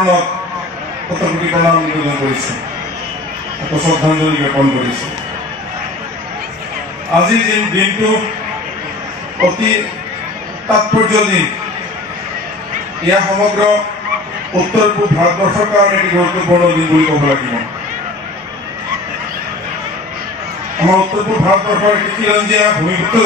চৰণত শতকোটি প্ৰণাম নিবেদন কৰিছোঁ, শ্ৰদ্ধাঞ্জলি জ্ঞাপন কৰিছোঁ। আজিৰ দিনটো অতি তাৎপৰ্যদিন। এয়া সমগ্ৰ উত্তৰ পূব ভাৰতবৰ্ষৰ কাৰণে এটি গুৰুত্বপূৰ্ণ দিন বুলি ক'ব লাগিব। আমাৰ উত্তৰ পূব ভাৰতবৰ্ষৰ এটি খিলঞ্জীয়া ভূমিপুত্ৰ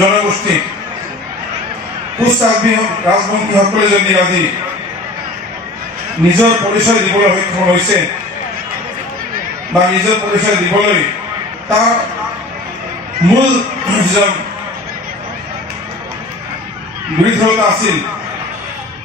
জনগোষ্ঠী কোচ ৰাজবংশীসকলে যদি আজি নিজৰ পৰিচয় দিবলৈ সক্ষম হৈছে বা নিজৰ পৰিচয় দিবলৈ তাৰ মূল যিজন বিৰোধীতা আছিল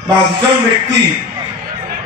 বা যিজন ব্যক্তি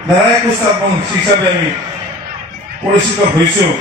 দ্বাৰাই কোচ ৰাজবংশী হিচাপে আমি পৰিচিত হৈছোঁ,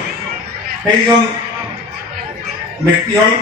সেইজন ব্যক্তি হ'ল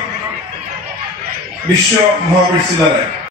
বিশ্ব মহাবীৰ চিলাৰায়।